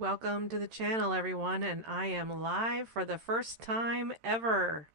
Welcome to the channel, everyone, and I am live for the first time ever.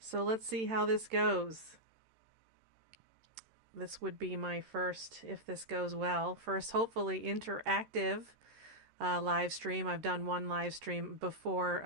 So let's see how this goes. This would be my first, if this goes well, first hopefully interactive live stream. I've done one live stream before,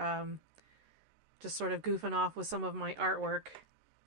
just sort of goofing off with some of my artwork,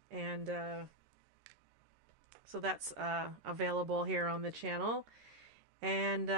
and so that's available here on the channel. And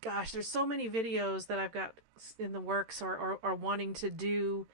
gosh, there's so many videos that I've got in the works or wanting to do,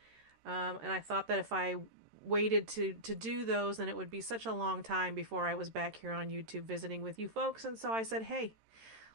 and I thought that if I waited to do those, then it would be such a long time before I was back here on YouTube visiting with you folks. And so I said, hey,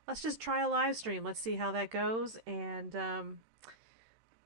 let's just try a live stream. Let's see how that goes, and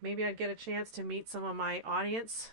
maybe I'd get a chance to meet some of my audience,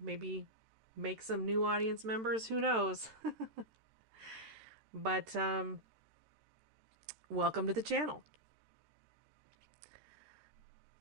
maybe make some new audience members, who knows. But welcome to the channel.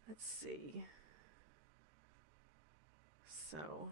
Let's see. So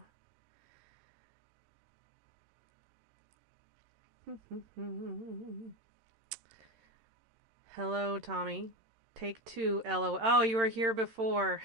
hello, Tommy. Take two, LO. Oh, you were here before.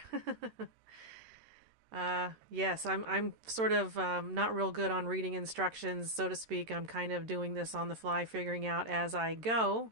Yes, I'm sort of not real good on reading instructions, so to speak. I'm kind of doing this on the fly, figuring out as I go.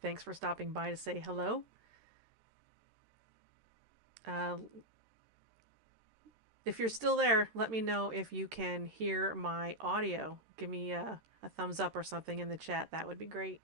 Thanks for stopping by to say hello. If you're still there, let me know if you can hear my audio. Give me a thumbs up or something in the chat. That would be great.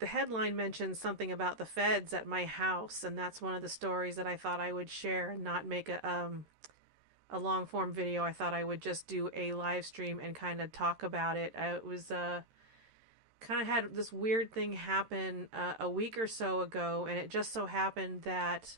The headline mentions something about the feds at my house, and that's one of the stories that I thought I would share and not make a long form video. I thought I would just do a live stream and kind of talk about it. It was kind of had this weird thing happen a week or so ago, and it just so happened that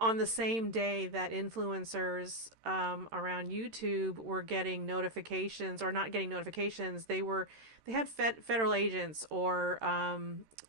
on the same day that influencers around YouTube were getting notifications, or not getting notifications, they had federal agents or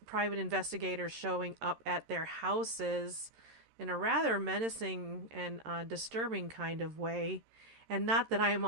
private investigators showing up at their houses in a rather menacing and disturbing kind of way. And not that I am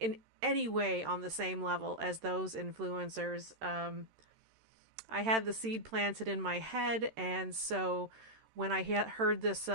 in any way on the same level as those influencers. I had the seed planted in my head, and so when I heard this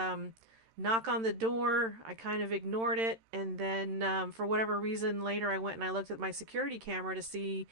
knock on the door, I kind of ignored it, and then for whatever reason later I went and I looked at my security camera to see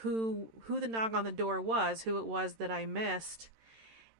who the knock on the door was, who it was that I missed.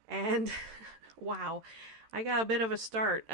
And wow, I got a bit of a start.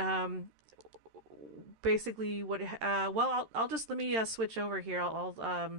Basically what well, I'll just let me switch over here. I'll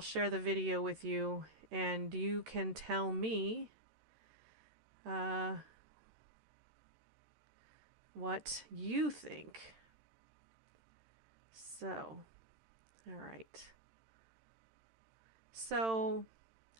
share the video with you, and you can tell me what you think. So, all right. So,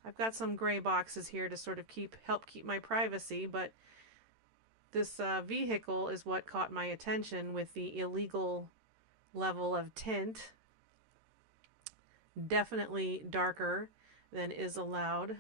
I've got some gray boxes here to sort of help keep my privacy, but this vehicle is what caught my attention with the illegal level of tint. Definitely darker than is allowed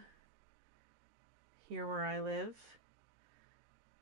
here where I live.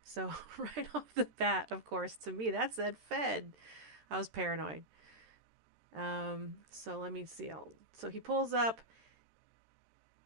So right off the bat, of course, to me, that said Fed. I was paranoid. So let me see. So he pulls up,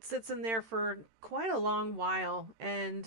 sits in there for quite a long while, and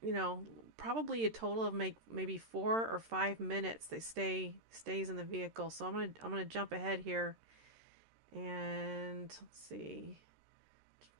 you know, probably a total of maybe 4 or 5 minutes they stays in the vehicle. So I'm gonna jump ahead here, and let's see,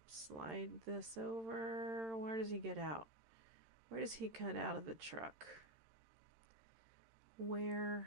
slide this over. Where does he get out? Where does he cut out of the truck? Where?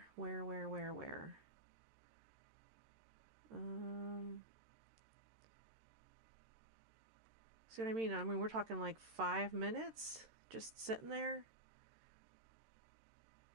See what I mean? I mean, we're talking like 5 minutes just sitting there.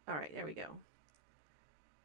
All right, there we go.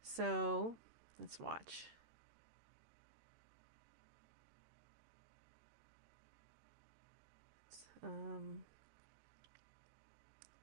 So let's watch.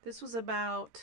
This was about,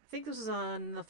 I think this was on the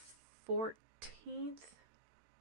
14th.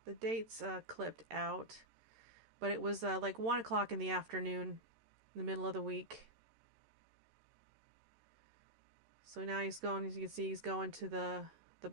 The date's clipped out, but it was like 1 o'clock in the afternoon, in the middle of the week. So now he's going, as you can see, he's going to the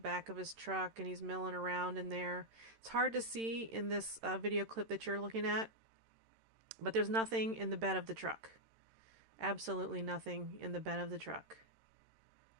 back of his truck and he's milling around in there. It's hard to see in this video clip that you're looking at, but there's nothing in the bed of the truck. Absolutely nothing in the bed of the truck.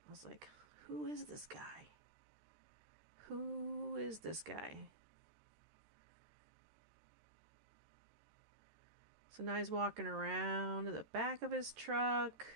I was like, who is this guy? Who is this guy? So now he's walking around to the back of his truck.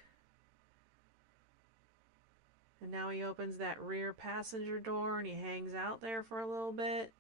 And now he opens that rear passenger door and he hangs out there for a little bit.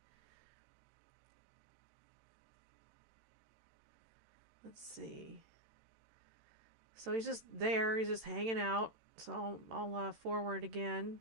Let's see. So he's just there. He's just hanging out. So I'll forward again.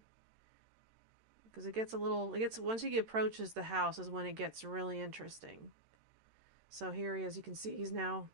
Because it gets a little, once he approaches the house is when it gets really interesting. So here he is. You can see he's now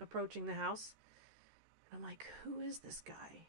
approaching the house. And I'm like, who is this guy?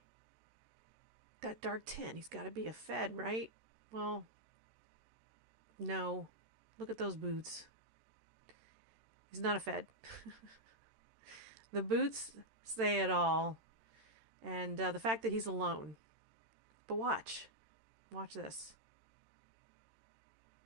That dark tin. He's got to be a Fed, right? Well, no. Look at those boots. He's not a Fed. The boots say it all. And the fact that he's alone. But watch. Watch this.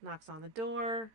Knocks on the door.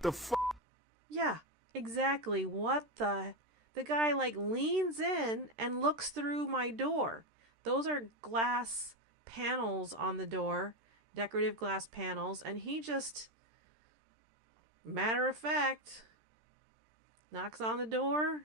The fuck? Yeah, exactly. What the... The guy like leans in and looks through my door. Those are glass panels on the door, decorative glass panels, and he just, matter of fact, knocks on the door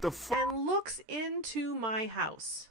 The fuck? and looks into my house.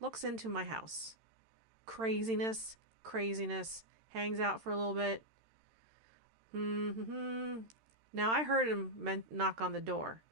Looks into my house. Craziness, craziness. Hangs out for a little bit. Now, I heard him knock on the door.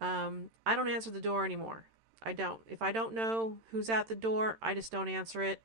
I don't answer the door anymore. I don't. If I don't know who's at the door, I just don't answer it.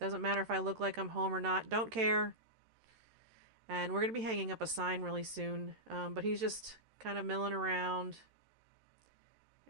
Doesn't matter if I look like I'm home or not. Don't care. And we're going to be hanging up a sign really soon. But he's just kind of milling around.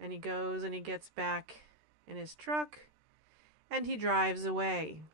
And he goes and he gets back in his truck. And he drives away.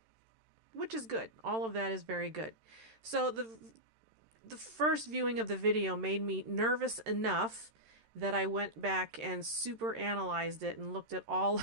Which is good. All of that is very good. So the first viewing of the video made me nervous enough that I went back and super analyzed it and looked at all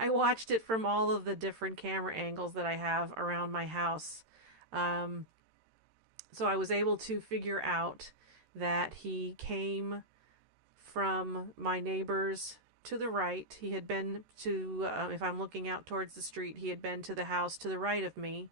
I watched it from all of the different camera angles that I have around my house. So I was able to figure out that he came from my neighbor's to the right. He had been to, if I'm looking out towards the street, he had been to the house to the right of me.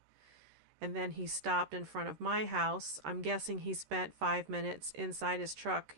And then he stopped in front of my house. I'm guessing he spent 5 minutes inside his truck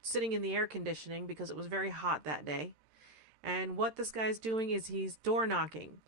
sitting in the air conditioning because it was very hot that day. And what this guy's doing is he's door knocking.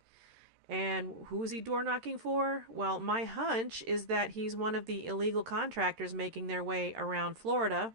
And who is he door knocking for? Well, my hunch is that he's one of the illegal contractors making their way around Florida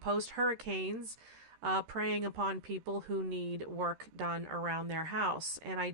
post-hurricanes, preying upon people who need work done around their house. And I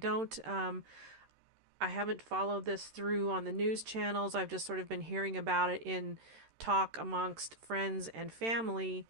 haven't followed this through on the news channels. I've just sort of been hearing about it in talk amongst friends and family,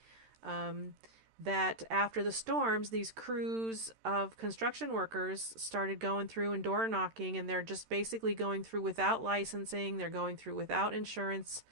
that after the storms, these crews of construction workers started going through and door knocking, and they're just basically going through without licensing. They're going through without insurance.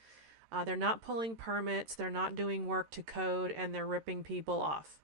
They're not pulling permits. They're not doing work to code, and they're ripping people off.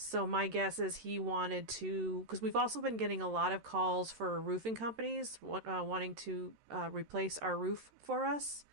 So my guess is he wanted to, because we've also been getting a lot of calls for roofing companies wanting to replace our roof for us.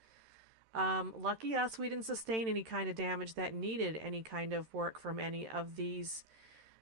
Lucky us, we didn't sustain any kind of damage that needed any kind of work from any of these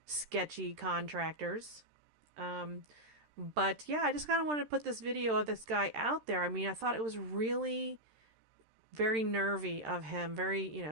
sketchy contractors. But yeah, I just kind of wanted to put this video of this guy out there. I mean, I thought it was really very nervy of him, very,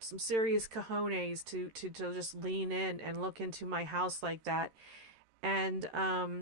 some serious cojones to just lean in and look into my house like that. And oh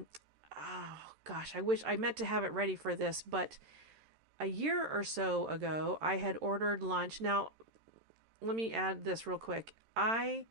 gosh, I wish I meant to have it ready for this, but a year or so ago I had ordered lunch. Now let me add this real quick. I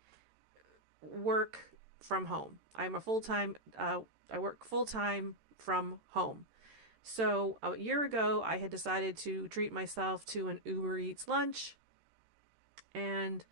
work from home. I'm a full-time I work full-time from home. So a year ago I had decided to treat myself to an Uber Eats lunch. And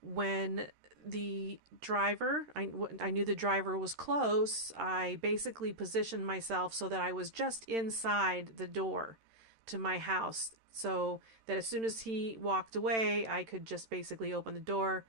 when the driver, I knew the driver was close, I basically positioned myself so that I was just inside the door to my house, so that as soon as he walked away, I could just basically open the door,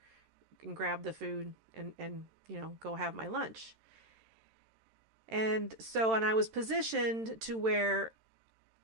and grab the food and go have my lunch. And so, and I was positioned to where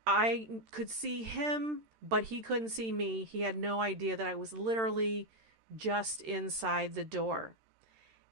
I could see him, but he couldn't see me. He had no idea that I was literally just inside the door.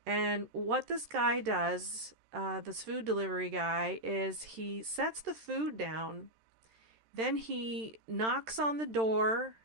And what this guy does, this food delivery guy, is he sets the food down, then he knocks on the door,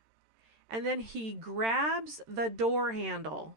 and then he grabs the door handle,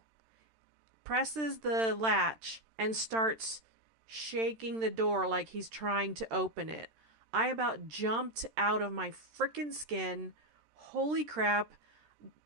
presses the latch, and starts shaking the door like he's trying to open it. I about jumped out of my freaking skin. Holy crap.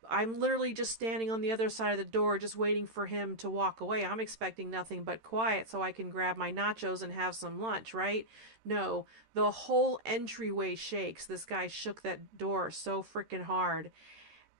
I'm literally just standing on the other side of the door just waiting for him to walk away. I'm expecting nothing but quiet so I can grab my nachos and have some lunch, right? No, the whole entryway shakes. This guy shook that door so freaking hard.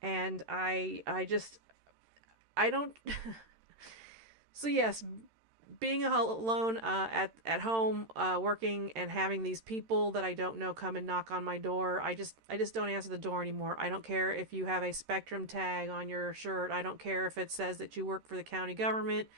And I don't. So, yes, being alone at home, working and having these people that I don't know come and knock on my door, I just don't answer the door anymore. I don't care if you have a Spectrum tag on your shirt. I don't care if it says that you work for the county government.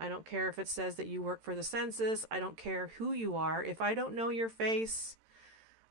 I don't care if it says that you work for the census. I don't care who you are. If I don't know your face,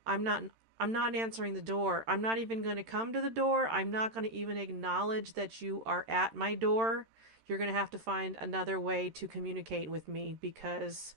I'm not I'm not answering the door. I'm not even going to come to the door. I'm not going to even acknowledge that you are at my door. You're going to have to find another way to communicate with me because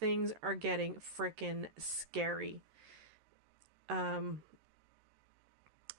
things are getting freaking scary.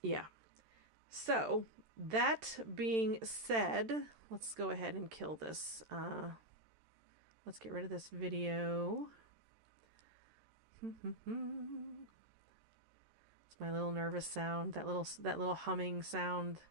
Yeah. So, that being said, let's go ahead and kill this. Let's get rid of this video. It's my little nervous sound, that little humming sound.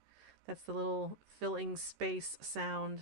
That's the little filling space sound.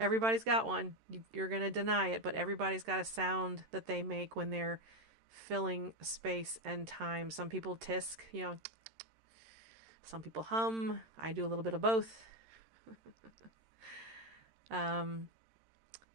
Everybody's got one. You're going to deny it, but everybody's got a sound that they make when they're filling space and time. Some people tisk, some people hum. I do a little bit of both.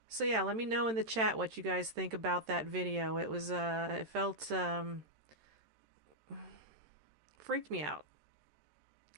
So yeah, let me know in the chat what you guys think about that video. It felt, freaked me out.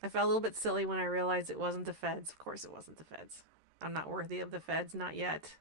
I felt a little bit silly when I realized it wasn't the feds. Of course it wasn't the feds. I'm not worthy of the feds, not yet.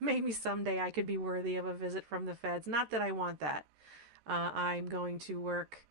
Maybe someday I could be worthy of a visit from the feds. Not that I want that. I'm going to work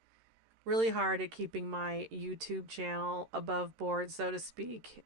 really hard at keeping my YouTube channel above board, so to speak.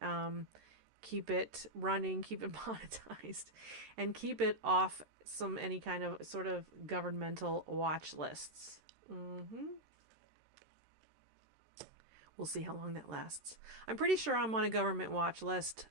Keep it running, keep it monetized, and keep it off any kind of sort of governmental watch lists. We'll see how long that lasts. I'm pretty sure I'm on a government watch list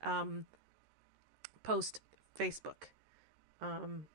post Facebook. I'm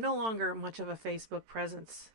no longer much of a Facebook presence.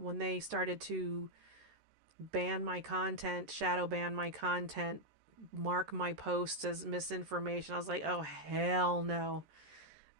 When they started to ban my content, shadow ban my content, mark my posts as misinformation, I was like, oh, hell no.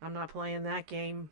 I'm not playing that game.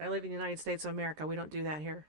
I live in the United States of America. We don't do that here.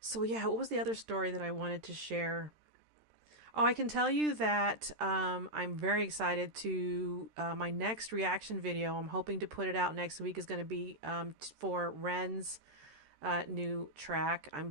So yeah, what was the other story that I wanted to share? Oh, I can tell you that I'm very excited to my next reaction video. I'm hoping to put it out next week. Is going to be for Ren's new track. Oh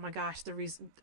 my gosh,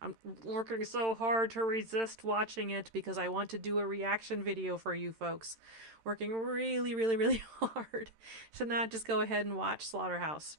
I'm working so hard to resist watching it because I want to do a reaction video for you folks. Working really, really, really hard to not just go ahead and watch Slaughterhouse.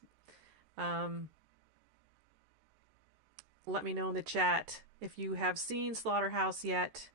Let me know in the chat if you have seen Slaughterhouse yet.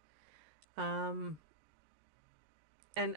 And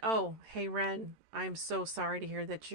oh, hey Ren, I'm so sorry to hear that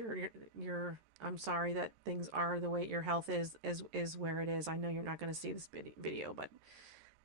I'm sorry that things are the way your health is where it is. I know you're not going to see this video, but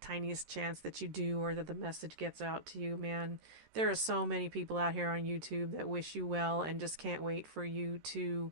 tiniest chance that you do or that the message gets out to you, man. There are so many people out here on YouTube that wish you well and just can't wait for you to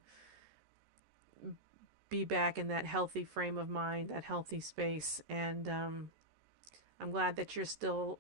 be back in that healthy frame of mind, that healthy space. And I'm glad that you're still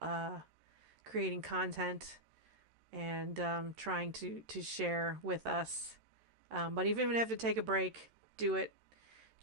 creating content and trying to share with us. But even if you have to take a break, do it.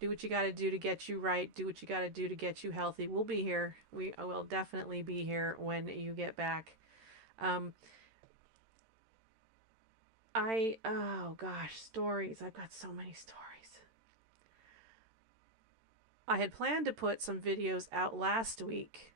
Do what you got to do to get you right. Do what you got to do to get you healthy. We'll be here. We will definitely be here when you get back. Oh gosh, stories. I've got so many stories. I had planned to put some videos out last week,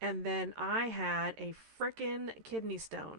and then I had a frickin' kidney stone.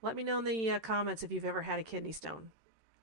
Let me know in the comments if you've ever had a kidney stone.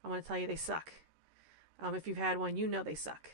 I'm going to tell you they suck. If you've had one, you know they suck.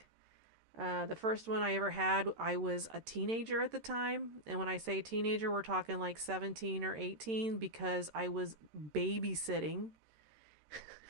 The first one I ever had, I was a teenager at the time. And when I say teenager, we're talking like 17 or 18 because I was babysitting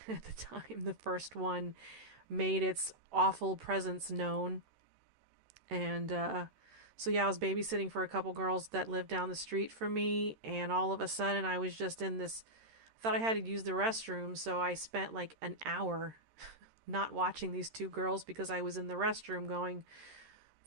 at the time the first one made its awful presence known. And so, yeah, I was babysitting for a couple girls that lived down the street from me. And all of a sudden, I was just in this, I thought I had to use the restroom. So I spent like an hour not watching these two girls because I was in the restroom going,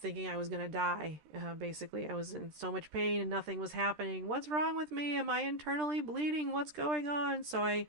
thinking I was going to die. Basically, I was in so much pain and nothing was happening. What's wrong with me? Am I internally bleeding? What's going on? So I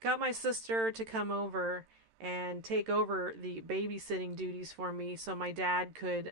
got my sister to come over and take over the babysitting duties for me so my dad could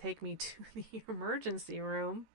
take me to the emergency room.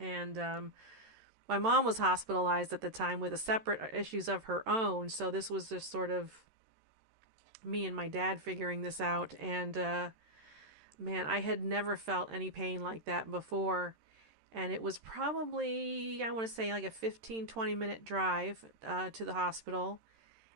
And my mom was hospitalized at the time with a separate issues of her own. So this was just sort of me and my dad figuring this out. And man, I had never felt any pain like that before. And it was probably, I want to say, like a 15-20 minute drive to the hospital.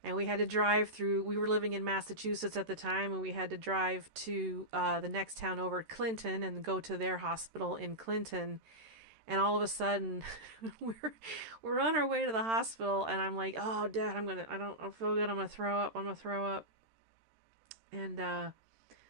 And we had to drive through, we were living in Massachusetts at the time, and we had to drive to the next town over, Clinton, and go to their hospital in Clinton. And all of a sudden, we're on our way to the hospital, and I'm like, oh, Dad, I don't feel good, I'm gonna throw up. And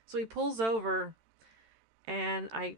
so he pulls over, and I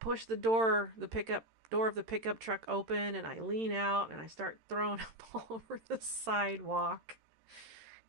push the door of the pickup truck open, and I lean out, and I start throwing up all over the sidewalk.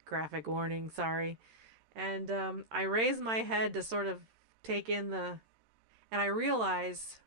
Graphic warning, sorry. And I raise my head to sort of take in and I realize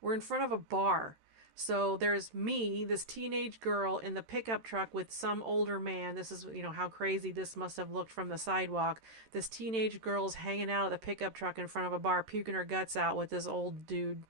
we're in front of a bar. So there's me, this teenage girl, in the pickup truck with some older man. This is, how crazy this must have looked from the sidewalk. This teenage girl's hanging out of the pickup truck in front of a bar, puking her guts out with this old dude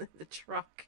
in the truck.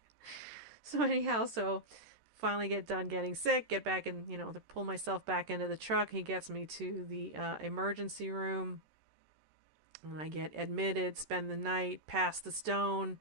So anyhow, finally get done getting sick, get back in, to pull myself back into the truck. He gets me to the emergency room. When I get admitted, spend the night, pass the stone.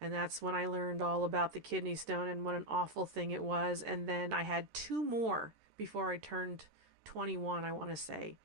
And that's when I learned all about the kidney stone and what an awful thing it was. And then I had two more before I turned 21, I want to say.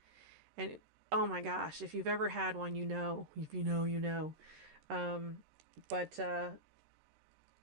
And oh my gosh, if you've ever had one, you know. If you know, you know.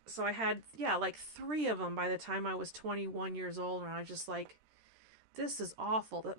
So I had, like 3 of them by the time I was 21 years old. And I was just like, this is awful.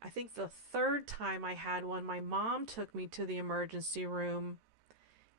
I think the third time I had one, my mom took me to the emergency room.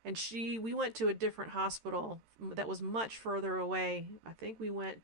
And we went to a different hospital that was much further away. I think we were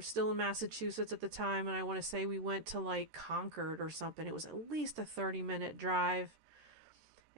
still in Massachusetts at the time. And I want to say we went to like Concord or something. It was at least a 30-minute drive.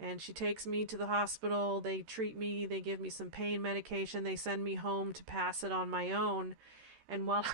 And she takes me to the hospital. They treat me. They give me some pain medication. They send me home to pass it on my own. And while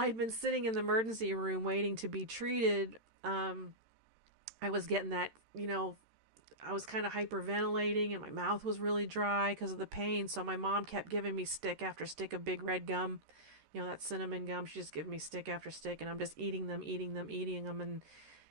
I'd been sitting in the emergency room waiting to be treated, I was getting that, I was kind of hyperventilating and my mouth was really dry because of the pain. So my mom kept giving me stick after stick of Big Red gum, that cinnamon gum. She just gave me stick after stick, and I'm just eating them. And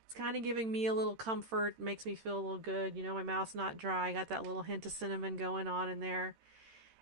it's kind of giving me a little comfort, makes me feel a little good. My mouth's not dry. I got that little hint of cinnamon going on in there.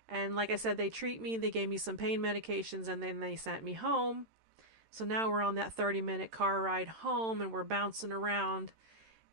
And like I said, they treat me. They gave me some pain medications, and then they sent me home. So now we're on that 30-minute car ride home, and we're bouncing around.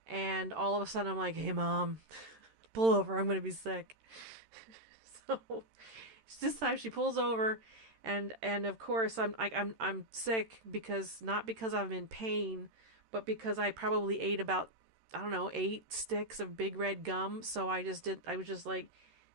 And all of a sudden, I'm like, "Hey, Mom, pull over. I'm going to be sick." So it's this time she pulls over, and of course I'm sick not because I'm in pain, but because I probably ate about, I don't know, 8 sticks of Big Red gum. So I was just like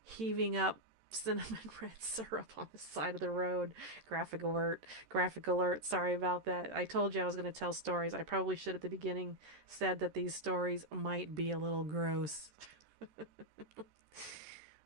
heaving up cinnamon red syrup on the side of the road. Graphic alert. Sorry about that. I told you I was going to tell stories. I probably should at the beginning said that these stories might be a little gross.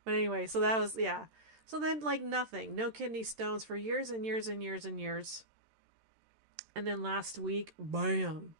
But anyway, so that was, yeah. So then, like, nothing. No kidney stones for years and years and years and years. And then last week, bam,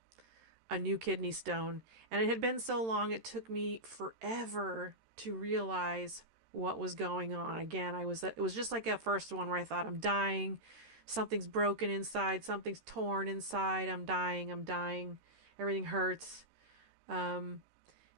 a new kidney stone. And it had been so long, it took me forever to realize what was going on. Again, it was just like that first one where I thought, I'm dying. Something's broken inside. Something's torn inside. I'm dying. Everything hurts.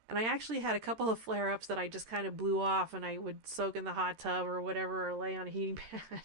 And I actually had a couple of flare ups that I just kind of blew off, and I would soak in the hot tub or whatever, or lay on a heating pad.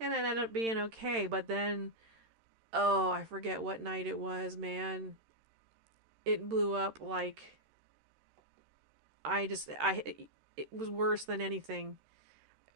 And it ended up being okay. But then, oh, I forget what night it was, man. It blew up like it was worse than anything,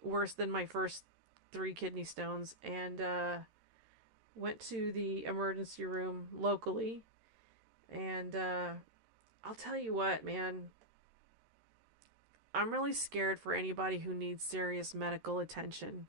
worse than my first three kidney stones. And went to the emergency room locally. And I'll tell you what, man, I'm really scared for anybody who needs serious medical attention.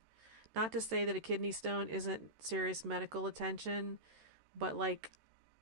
Not to say that a kidney stone isn't serious medical attention, but like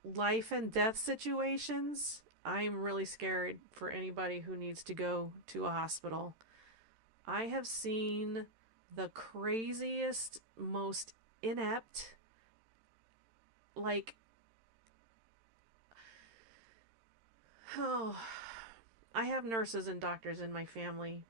life and death situations, I'm really scared for anybody who needs to go to a hospital. I have seen the craziest, most inept, like, oh, I have nurses and doctors in my family,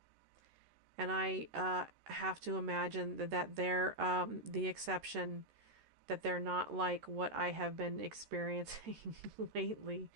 and I have to imagine that they're the exception, that they're not like what I have been experiencing lately.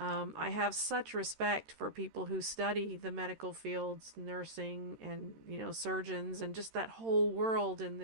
I have such respect for people who study the medical fields, nursing, and surgeons, and just that whole world, and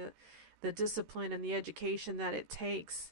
the discipline and the education that it takes.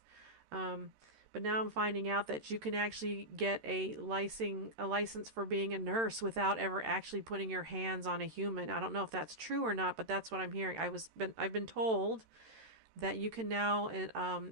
Um, but now I'm finding out that you can actually get a license for being a nurse without ever actually putting your hands on a human. I don't know if that's true or not, but that's what I'm hearing. I've been told that you can now,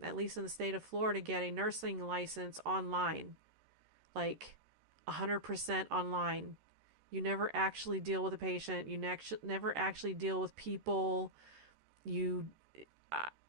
at least in the state of Florida, get a nursing license online, like 100% online. You never actually deal with a patient. You never actually deal with people. You,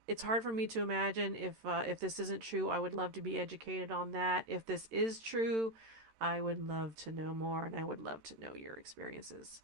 it's hard for me to imagine if this isn't true. I would love to be educated on that. If this is true, I would love to know more, and I would love to know your experiences.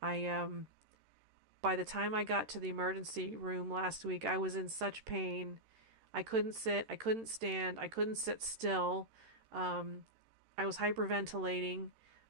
I By the time I got to the emergency room last week, I was in such pain. I couldn't sit. I couldn't stand. I couldn't sit still. I was hyperventilating.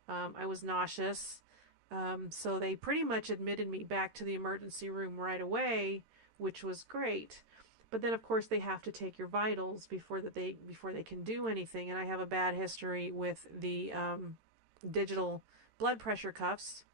I was nauseous. So they pretty much admitted me back to the emergency room right away, which was great. But then, of course, they have to take your vitals before they can do anything. And I have a bad history with the digital blood pressure cuffs.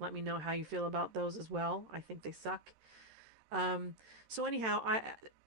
Let me know how you feel about those as well. I think they suck. So anyhow,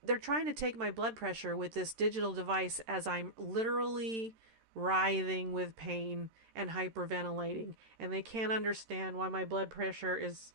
they're trying to take my blood pressure with this digital device as I'm literally writhing with pain and hyperventilating, and they can't understand why my blood pressure is,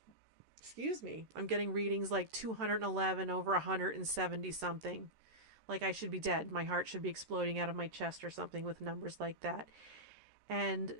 excuse me, I'm getting readings like 211 over 170 something. Like I should be dead. My heart should be exploding out of my chest or something with numbers like that. And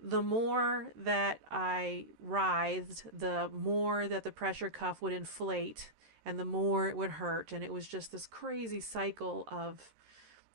the more that I writhed, the more that the pressure cuff would inflate and the more it would hurt. And it was just this crazy cycle of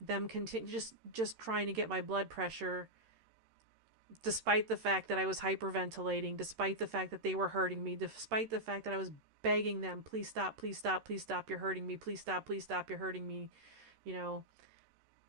them continue just trying to get my blood pressure, despite the fact that I was hyperventilating, despite the fact that they were hurting me, despite the fact that I was begging them, please stop, please stop, please stop, you're hurting me, please stop, you're hurting me. You know,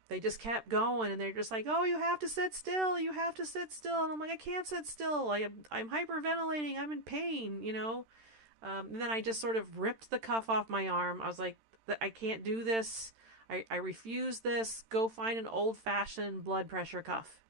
they just kept going, and they're just like, oh, you have to sit still, you have to sit still. And I'm like, I can't sit still. I'm hyperventilating, I'm in pain, And then I just sort of ripped the cuff off my arm. I was like, I can't do this. I refuse this. Go find an old-fashioned blood pressure cuff.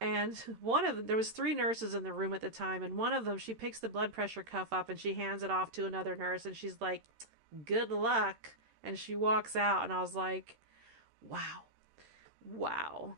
And there was 3 nurses in the room at the time, and one of them, she picks the blood pressure cuff up and she hands it off to another nurse, and she's like, good luck. And she walks out, and I was like, wow.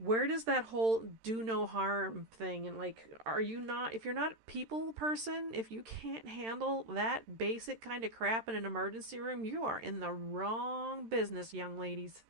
Where does that whole do no harm thing, and like, if you're not a people person, if you can't handle that basic kind of crap in an emergency room, you are in the wrong business, young ladies,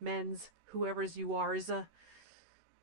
men's, whoever's you are,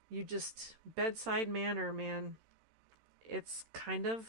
you just, bedside manner, man. It's kind of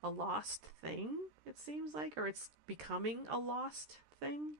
a lost thing, it seems like, or it's becoming a lost thing.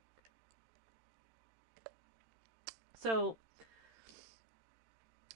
So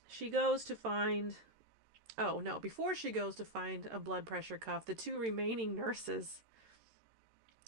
she goes to find, oh no, before she goes to find a blood pressure cuff, the 2 remaining nurses,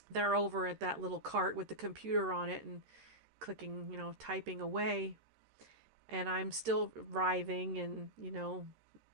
they're over at that little cart with the computer on it and clicking, typing away. And I'm still writhing, and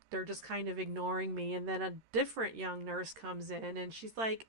they're just kind of ignoring me. And then a different young nurse comes in, and she's like,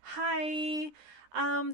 Hi,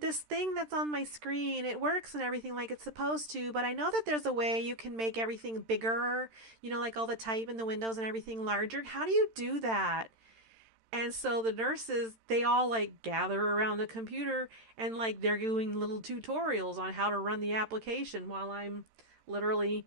this thing that's on my screen, it works and everything like it's supposed to, but I know that there's a way you can make everything bigger, like all the type in the windows and everything larger. How do you do that? And so the nurses, they all like gather around the computer and like they're doing little tutorials on how to run the application while I'm literally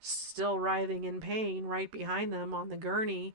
still writhing in pain right behind them on the gurney.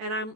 And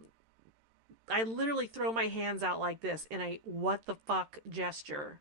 I literally throw my hands out like this in a what the fuck gesture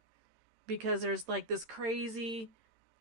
because there's like this crazy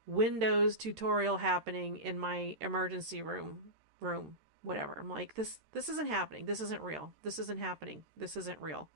Windows tutorial happening in my emergency room, whatever. I'm like, this isn't happening. This isn't real. This isn't happening. This isn't real.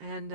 And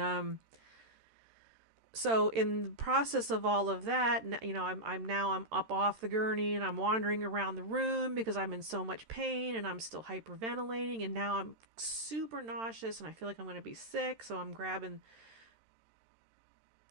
so in the process of all of that, I'm up off the gurney and I'm wandering around the room because I'm in so much pain and I'm still hyperventilating, and now I'm super nauseous and I feel like I'm going to be sick. So I'm grabbing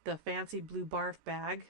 the fancy blue barf bag.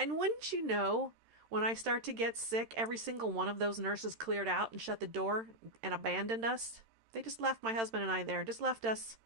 And wouldn't you know, when I start to get sick, every single one of those nurses cleared out and shut the door and abandoned us. They just left my husband and I there, just left us.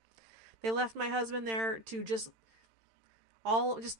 They left my husband there to just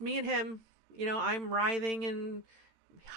me and him. I'm writhing and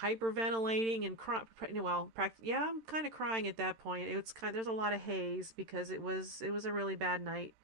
hyperventilating and I'm kind of crying at that point. There's a lot of haze because it was a really bad night,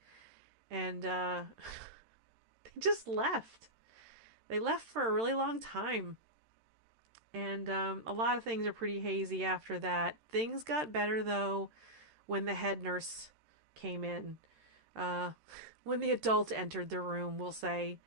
and they just left. They left for a really long time, and a lot of things are pretty hazy after that. Things got better though when the head nurse came in. Uh, when the adult entered the room, we'll say,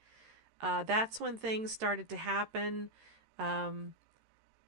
that's when things started to happen. Um,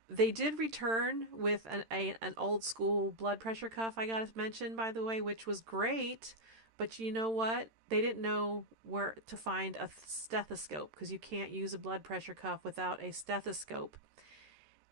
they did return with an old school blood pressure cuff, I gotta mention, by the way, which was great. But you know what? They didn't know where to find a stethoscope because you can't use a blood pressure cuff without a stethoscope.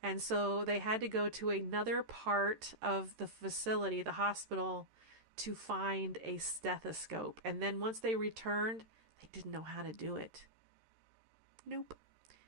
And so they had to go to another part of the facility, the hospital, to find a stethoscope. And then once they returned, they didn't know how to do it. Nope.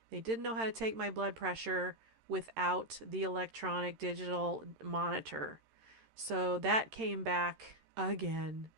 They didn't know how to take my blood pressure without the electronic digital monitor. So that came back again.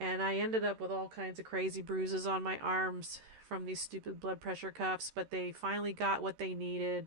And I ended up with all kinds of crazy bruises on my arms from these stupid blood pressure cuffs. But they finally got what they needed.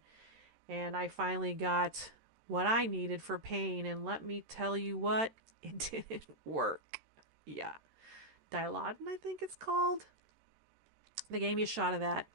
And I finally got what I needed for pain. And let me tell you what, it didn't work. Yeah. Dilaudid, I think it's called. They gave me a shot of that.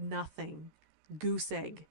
Nothing. Goose egg.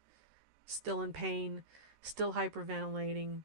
Still in pain. Still hyperventilating.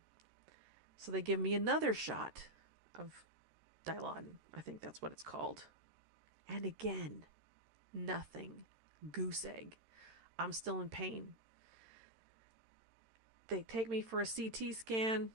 So they give me another shot of Dilaudid. I think that's what it's called. And again, nothing. Goose egg. I'm still in pain. They take me for a CT scan.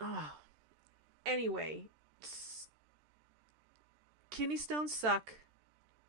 Oh. Anyway, kidney stones suck,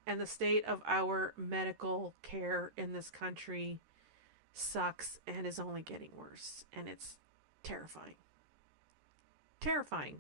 and the state of our medical care in this country sucks and is only getting worse, and it's terrifying. Terrifying.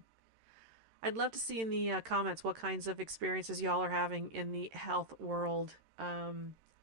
I'd love to see in the comments what kinds of experiences y'all are having in the health world.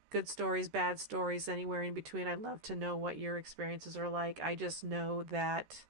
Good stories, bad stories, anywhere in between. I'd love to know what your experiences are like. I just know that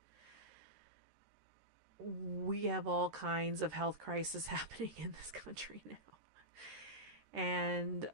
we have all kinds of health crises happening in this country now. And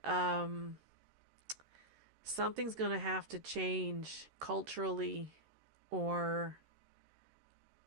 something's going to have to change culturally, or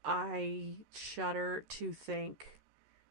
I shudder to think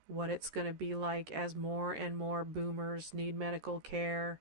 what it's going to be like as more and more boomers need medical care,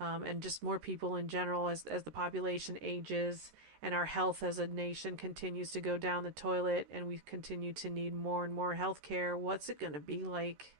and just more people in general as the population ages and our health as a nation continues to go down the toilet and we continue to need more and more health care. What's it going to be like?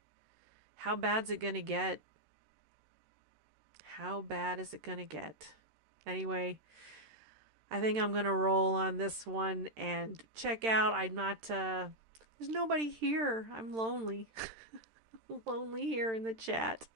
How bad's it going to get? How bad is it going to get? Anyway, I think I'm going to roll on this one and check out. I'm not, there's nobody here. I'm lonely. Lonely here in the chat.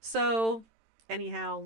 So, anyhow,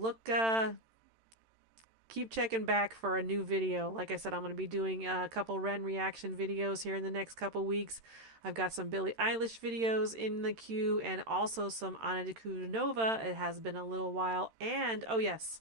keep checking back for a new video. Like I said, I'm going to be doing a couple Ren reaction videos here in the next couple weeks. I've got some Billie Eilish videos in the queue and also some Anna Nova. It has been a little while. And, oh yes,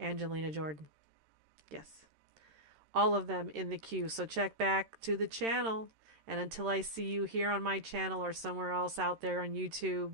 Angelina Jordan. Yes. All of them in the queue. So check back to the channel And until I see you here on my channel or somewhere else out there on YouTube,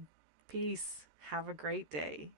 peace. Have a great day.